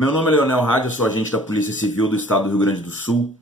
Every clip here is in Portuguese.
Meu nome é Leonel Rádio, eu sou agente da Polícia Civil do Estado do Rio Grande do Sul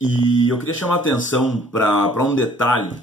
e eu queria chamar a atenção para um detalhe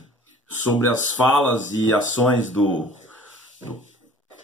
sobre as falas e ações do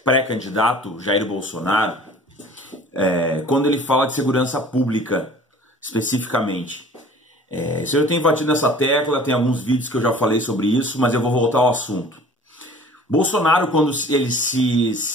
pré-candidato Jair Bolsonaro, quando ele fala de segurança pública especificamente. Isso eu tenho batido nessa tecla, tem alguns vídeos que eu já falei sobre isso, mas eu vou voltar ao assunto. Bolsonaro, quando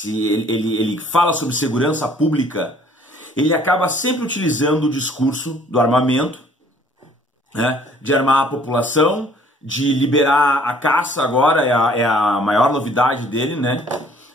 ele fala sobre segurança pública, ele acaba sempre utilizando o discurso do armamento, né, de armar a população, de liberar a caça agora, é a maior novidade dele, né,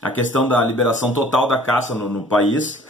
a questão da liberação total da caça no país.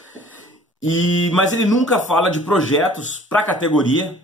Mas ele nunca fala de projetos para a categoria,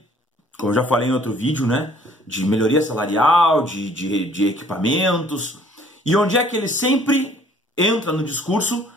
como eu já falei em outro vídeo, né, de melhoria salarial, de equipamentos. E onde é que ele sempre entra no discurso,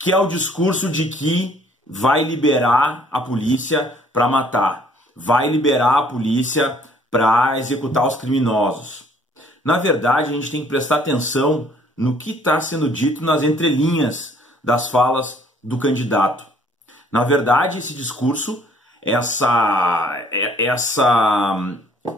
que é o discurso de que vai liberar a polícia para matar, vai liberar a polícia para executar os criminosos. Na verdade, a gente tem que prestar atenção no que está sendo dito nas entrelinhas das falas do candidato. Na verdade, esse discurso,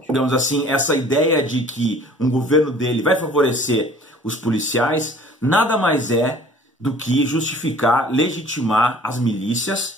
digamos assim, essa ideia de que um governo dele vai favorecer os policiais, nada mais é do que justificar, legitimar as milícias,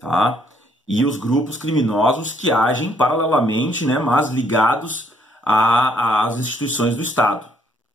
tá? E os grupos criminosos que agem paralelamente, né, mas ligados às instituições do Estado.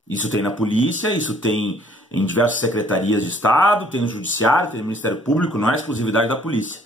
Isso tem na polícia, isso tem em diversas secretarias de Estado, tem no Judiciário, tem no Ministério Público, não é exclusividade da polícia.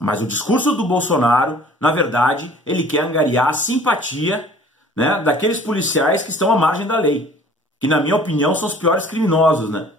Mas o discurso do Bolsonaro, na verdade, ele quer angariar a simpatia, né, daqueles policiais que estão à margem da lei, que na minha opinião são os piores criminosos, né?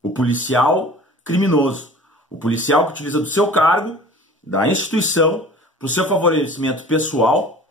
O policial criminoso, o policial que utiliza do seu cargo, da instituição, para o seu favorecimento pessoal,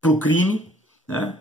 para o crime, né?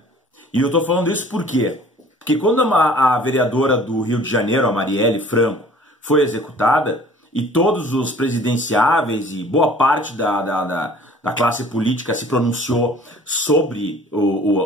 E eu estou falando isso por quê? Porque quando a vereadora do Rio de Janeiro, a Marielle Franco, foi executada, e todos os presidenciáveis e boa parte da classe política se pronunciou sobre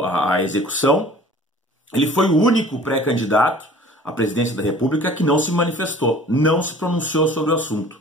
a execução, ele foi o único pré-candidato à presidência da República que não se manifestou, não se pronunciou sobre o assunto.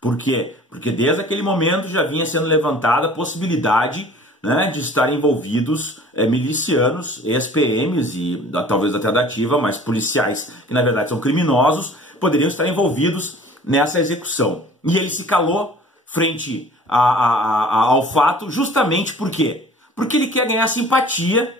Por quê? Porque desde aquele momento já vinha sendo levantada a possibilidade, né, de estar envolvidos milicianos, ex-PMs e talvez até da ativa, mas policiais que na verdade são criminosos, poderiam estar envolvidos nessa execução. E ele se calou frente ao fato justamente por quê? Porque ele quer ganhar simpatia,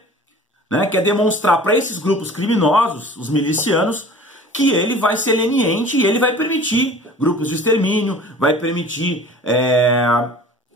né, quer demonstrar para esses grupos criminosos, os milicianos, que ele vai ser leniente e ele vai permitir grupos de extermínio, vai permitir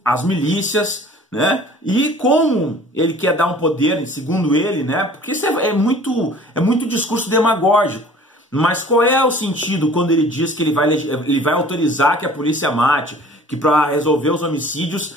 as milícias, né? E como ele quer dar um poder, segundo ele, né? Porque isso é muito discurso demagógico. Mas qual é o sentido quando ele diz que ele vai autorizar que a polícia mate, que para resolver os homicídios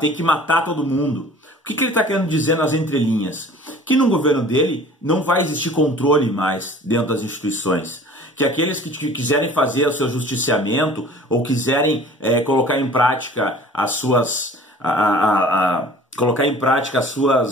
tem que matar todo mundo? O que ele está querendo dizer nas entrelinhas? Que no governo dele não vai existir controle mais dentro das instituições. Que aqueles que quiserem fazer o seu justiciamento ou quiserem colocar em prática as suas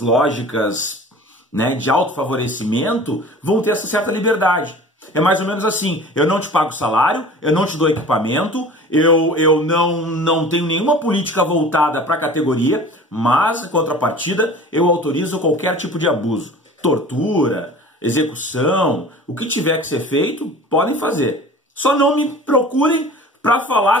lógicas, né, de autofavorecimento vão ter essa certa liberdade. É mais ou menos assim: eu não te pago salário, eu não te dou equipamento, eu não tenho nenhuma política voltada para a categoria, mas, em contrapartida, eu autorizo qualquer tipo de abuso. Tortura, execução, o que tiver que ser feito, podem fazer. Só não me procurem para falar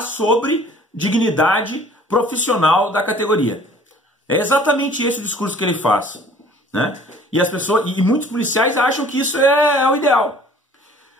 sobre dignidade profissional da categoria. É exatamente esse o discurso que ele faz, né? E as pessoas, e muitos policiais acham que isso é o ideal.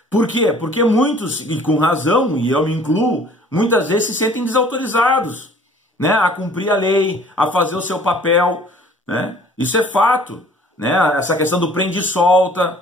Por quê? Porque muitos, e com razão, e eu me incluo, muitas vezes se sentem desautorizados, né, a cumprir a lei, a fazer o seu papel, né? Isso é fato, né? Essa questão do prende e solta,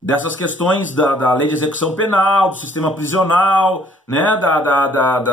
dessas questões da lei de execução penal, do sistema prisional, né,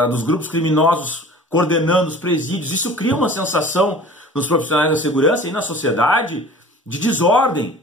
dos grupos criminosos coordenando os presídios, isso cria uma sensação nos profissionais da segurança e na sociedade de desordem,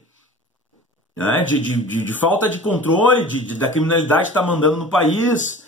né, de falta de controle, da criminalidade estar mandando no país.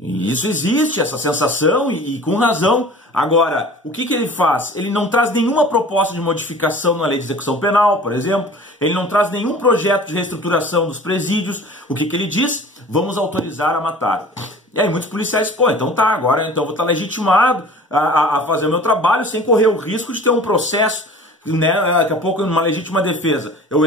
E isso existe, essa sensação, e com razão. Agora, o que ele faz? Ele não traz nenhuma proposta de modificação na lei de execução penal, por exemplo. Ele não traz nenhum projeto de reestruturação dos presídios. O que ele diz? Vamos autorizar a matar. E aí muitos policiais, pô, então tá, agora então eu vou estar legitimado a fazer o meu trabalho sem correr o risco de ter um processo, né, daqui a pouco numa legítima defesa eu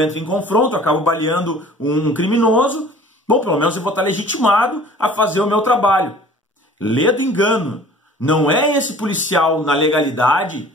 entro em confronto, acabo baleando um criminoso, bom, pelo menos eu vou estar legitimado a fazer o meu trabalho. Lê do engano, não é esse policial na legalidade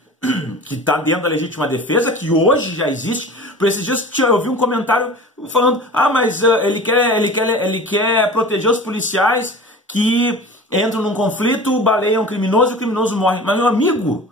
que está dentro da legítima defesa, que hoje já existe. Por esses dias eu vi um comentário falando, mas ele quer proteger os policiais que entram num conflito, baleiam um criminoso e o criminoso morre. Mas, meu amigo,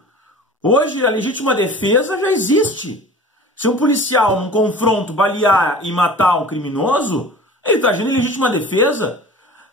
hoje a legítima defesa já existe. Se um policial num confronto balear e matar um criminoso, ele está agindo em legítima defesa.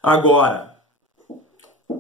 Agora,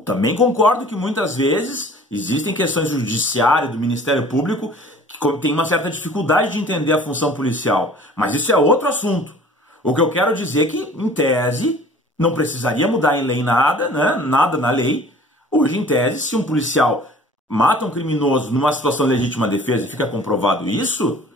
também concordo que muitas vezes existem questões do judiciário, do Ministério Público, que tem uma certa dificuldade de entender a função policial. Mas isso é outro assunto. O que eu quero dizer é que, em tese, não precisaria mudar em lei nada, né? Nada na lei. Hoje, em tese, se um policial mata um criminoso numa situação de legítima defesa e fica comprovado isso,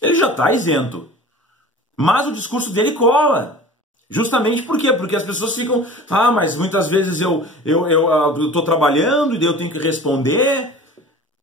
ele já está isento. Mas o discurso dele cola. Justamente por quê? Porque as pessoas ficam, mas muitas vezes eu estou trabalhando e daí eu tenho que responder,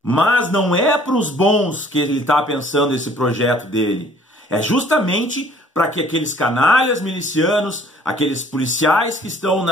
mas não é para os bons que ele está pensando esse projeto dele. É justamente para que aqueles canalhas milicianos, aqueles policiais que estão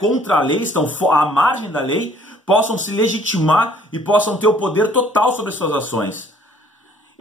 contra a lei, estão à margem da lei, possam se legitimar e possam ter o poder total sobre as suas ações.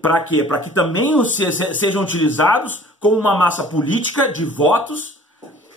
Para quê? Para que também sejam utilizados como uma massa política de votos,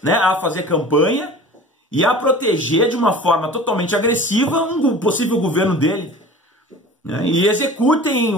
né, a fazer campanha e a proteger de uma forma totalmente agressiva um possível governo dele. Né, e executem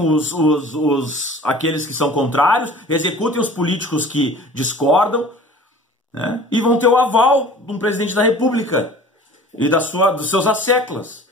aqueles que são contrários, executem os políticos que discordam, né, e vão ter o aval de um presidente da República e dos seus asseclas.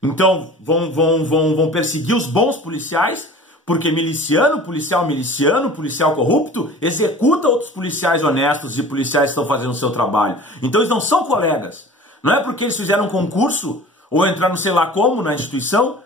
Então vão perseguir os bons policiais, porque policial corrupto executa outros policiais honestos e policiais que estão fazendo o seu trabalho. Então eles não são colegas. Não é porque eles fizeram um concurso ou entraram sei lá como na instituição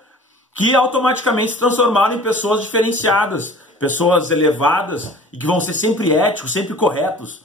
que automaticamente se transformaram em pessoas diferenciadas, pessoas elevadas e que vão ser sempre éticos, sempre corretos.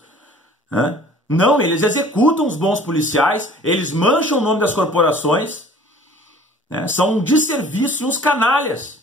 Né? Não, eles executam os bons policiais, eles mancham o nome das corporações, né? São um desserviço e uns canalhas.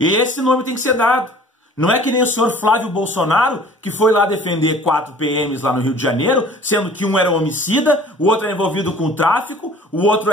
E esse nome tem que ser dado. Não é que nem o senhor Flávio Bolsonaro, que foi lá defender 4 PMs lá no Rio de Janeiro, sendo que um era homicida, o outro era envolvido com tráfico, o outro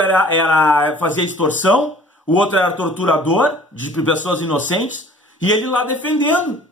fazia extorsão, o outro era torturador de pessoas inocentes, e ele lá defendendo.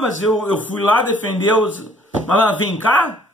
Mas eu fui lá defender os... Mas vem cá.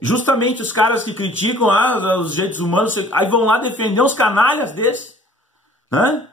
Justamente os caras que criticam os direitos humanos, aí vão lá defender uns canalhas desses. Né?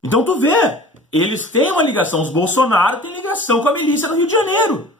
Então tu vê, eles têm uma ligação, os Bolsonaro têm ligação com a milícia no Rio de Janeiro.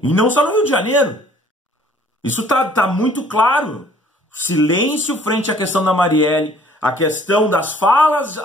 E não só no Rio de Janeiro. Isso tá muito claro. Silêncio frente à questão da Marielle, a questão das falas,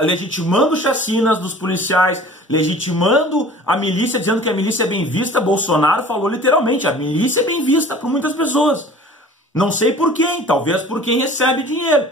legitimando chacinas dos policiais, legitimando a milícia, dizendo que a milícia é bem vista. Bolsonaro falou literalmente, a milícia é bem vista por muitas pessoas. Não sei por quem, talvez por quem recebe dinheiro.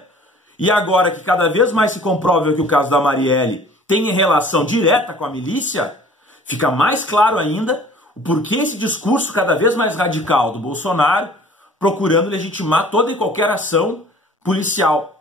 E agora que cada vez mais se comprova que o caso da Marielle tem relação direta com a milícia, fica mais claro ainda o porquê esse discurso cada vez mais radical do Bolsonaro, procurando legitimar toda e qualquer ação policial.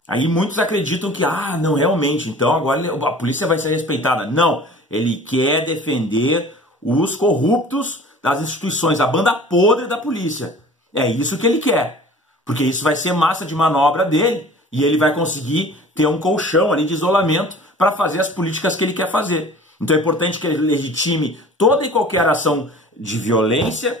Aí muitos acreditam que, não, realmente, então agora a polícia vai ser respeitada. Não, ele quer defender os corruptos das instituições, a banda podre da polícia. É isso que ele quer, porque isso vai ser massa de manobra dele e ele vai conseguir ter um colchão ali de isolamento para fazer as políticas que ele quer fazer. Então é importante que ele legitime toda e qualquer ação de violência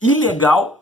ilegal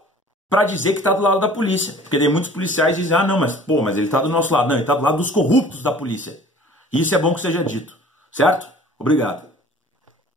para dizer que está do lado da polícia. Porque daí muitos policiais dizem, não, mas ele está do nosso lado. Não, ele está do lado dos corruptos da polícia. E isso é bom que seja dito. Certo? Obrigado.